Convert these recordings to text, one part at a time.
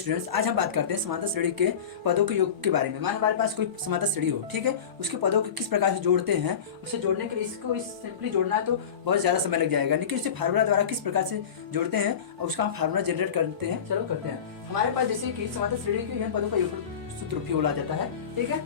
Students, आज हम बात करते हैं समांतर श्रेणी के पदों के योग के बारे में। मान हमारे पास कोई समांतर श्रेणी हो, ठीक है, उसके पदों को किस प्रकार से जोड़ते हैं, उसे जोड़ने के लिए इसको सिंपली जोड़ना है तो बहुत ज़्यादा समय लग जाएगा, लेकिन इसे फार्मूला द्वारा किस प्रकार से जोड़ते हैं और उसका हम फार्मूला जनरेट करते हैं। चलो करते हैं। हमारे पास जैसे कि समांतर श्रेणी के इन पदों का योग सूत्र भी बोला जाता है, ठीक है।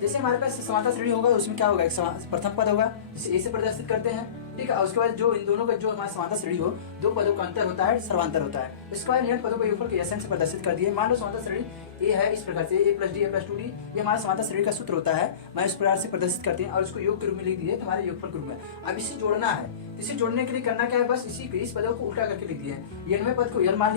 जैसे हमारे पास समांतर श्रेणी होगा उसमें क्या होगा, प्रथम पद होगा जिसे ए से प्रदर्शित करते हैं, ठीक है। और उसके बाद जो इन दोनों का जो हमारा समांतर श्रेणी हो, दो पदों का अंतर होता है, सर्वांतर होता है। इसके बाद इन पदों का योगफल के एसएन से प्रदर्शित कर दिए। मान लो समांतर श्रेणी ए है, इस प्रकार से a + d a + 2d ये हमारा समांतर श्रेणी का सूत्र होता है। मैं इस प्रकार से प्रदर्शित करते हैं और उसको योग के रूप में लिख दिए, तुम्हारे योगफल के रूप में। अब इसे जोड़ना है, इसे जोड़ने के लिए करना क्या है, बस इस पदों को उल्टा करके लिख दिए हैं। यनवे पद को यल मान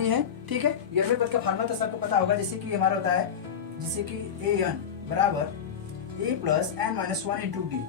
लिए हैं, ठीक है। यनवे पद का फार्मूला तो सबको पता होगा, जैसे कि हमारा होता है, जैसे कि an बराबर a + n - 1 × d।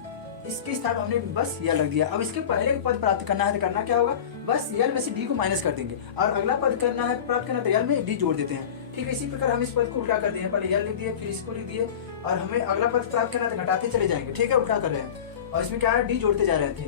इसके स्थान हमने बस यल रख दिया। अब इसके पहले पद प्राप्त करना है तो करना क्या होगा, बस यल में से डी को माइनस कर देंगे और अगला पद करना है प्राप्त करना तो यल में डी जोड़ देते हैं, ठीक है। इसी प्रकार हम इस पद को उल्टा कर दिए, पहले यल लिख दिए फिर इसको लिख दिए और हमें अगला पद प्राप्त करना तो घटाते चले जाएंगे, ठीक है, उल्टा कर रहे हैं। और इसमें क्या है, डी जोड़ते जा रहे थे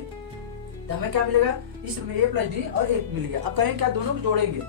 तो हमें क्या मिलेगा, इसमें a + d और 1 मिल गया। अब करेंगे क्या, दोनों को जोड़ेंगे।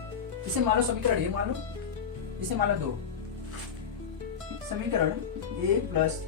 जैसे मान लो समीकरण ये मान लो, इसे मान लो 2 समीकरण a +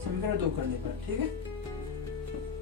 समीकरण 2 करने पर, ठीक है।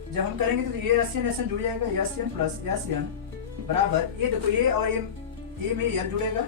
जब हम करेंगे तो ये SN जुड़ जाएगा, SN + SN बराबर ये देखो ये और ये में यल जुड़ेगा।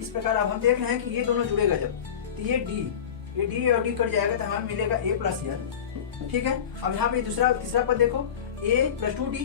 इस प्रकार अब हम देख रहे हैं कि ये दोनों जुड़ेगा जब, तो ये D और D कट जाएगा तो हमें मिलेगा a + l, ठीक है। अब यहाँ पे तीसरा पद देखो, a + 2d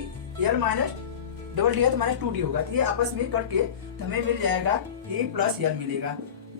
l - double D है तो -2d होगा, तो ये आपस में कट के तो हमें मिल जाएगा a + l मिलेगा।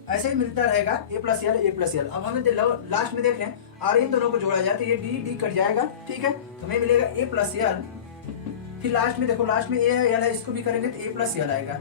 ऐसे ही मिलता रहेगा a + l। अब हमें लास्ट में देख रहे हैं और इन दोनों को जोड़ा जाए तो ये d कट जाएगा, ठीक है, तो हमें मिलेगा a + l। फिर लास्ट में देखो, लास्ट में a है l है, इसको भी करेंगे तो a + l आएगा।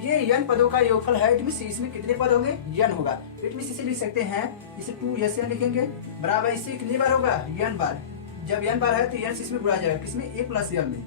ये n पदों का योगफल है। इट मींस इसमें कितने पद होंगे, n होगा। इट मींस इसे लिख सकते हैं, इसे 2 लिखेंगे बराबर इससे कितनी बार होगा, n बार। जब n बार है तो n इसमें बुला जाएगा, किसमें, a + l में।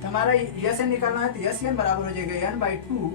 तो हमारा SN निकालना है तो SN बराबर हो जाएगा n/2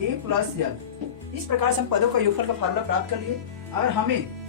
a + l। इस प्रकार से हम पदों का योगफल का फार्मूला प्राप्त कर लिए। और हमें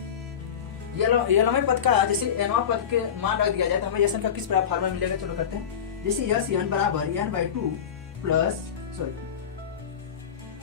यलवें पद का जैसे nवां पद के मान रख दिया जाए तो हमें SN का किस प्रकार फार्मूला मिलेगा, चलो करते हैं। जैसे SN बराबर n/2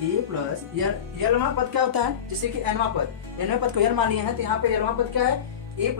a + यलवां पद क्या होता है, जैसे कि nवां पद को यल मान लिए हैं तो यहाँ पे यलवां पद क्या है, a +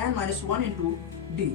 n - 1 × d।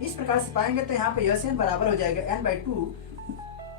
इस प्रकार से पाएंगे तो यहाँ पे SN बराबर हो जाएगा n/2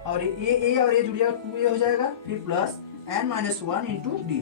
और ये a और ये जुड़ जाएगा 2a हो जाएगा, फिर प्लस n - 1 × d।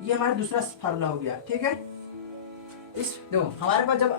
ये हमारा दूसरा फार्मूला हो गया, ठीक है। इस देखो हमारे पास जब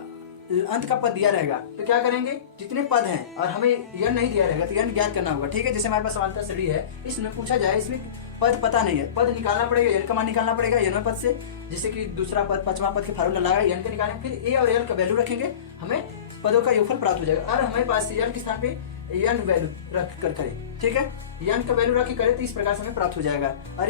अंत का पद दिया रहेगा तो क्या करेंगे, जितने पद हैं और हमें यन नहीं दिया रहेगा तो यन ज्ञात करना होगा, ठीक है। जैसे हमारे पास समांतर श्रेणी है, इसमें पूछा जाए, इसमें पद पता नहीं है, पद निकालना पड़ेगा, यन का मान निकालना पड़ेगा यन पद से। जैसे कि दूसरा पद पांचवा पद के फार्मूला लगाया, यन का निकालेंगे, फिर ए और एल का वैल्यू रखेंगे, हमें पदों का योगफल प्राप्त हो जाएगा। और हमारे पास यन के स्थान पे यन वैल्यू रख कर करें, ठीक है, यन का वैल्यू रख के करें तो इस प्रकार से हमें प्राप्त हो जाएगा। और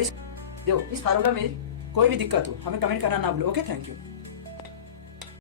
इस फार्मूला में कोई भी दिक्कत हो हमें कमेंट करना ना भूलो। Okay, thank you.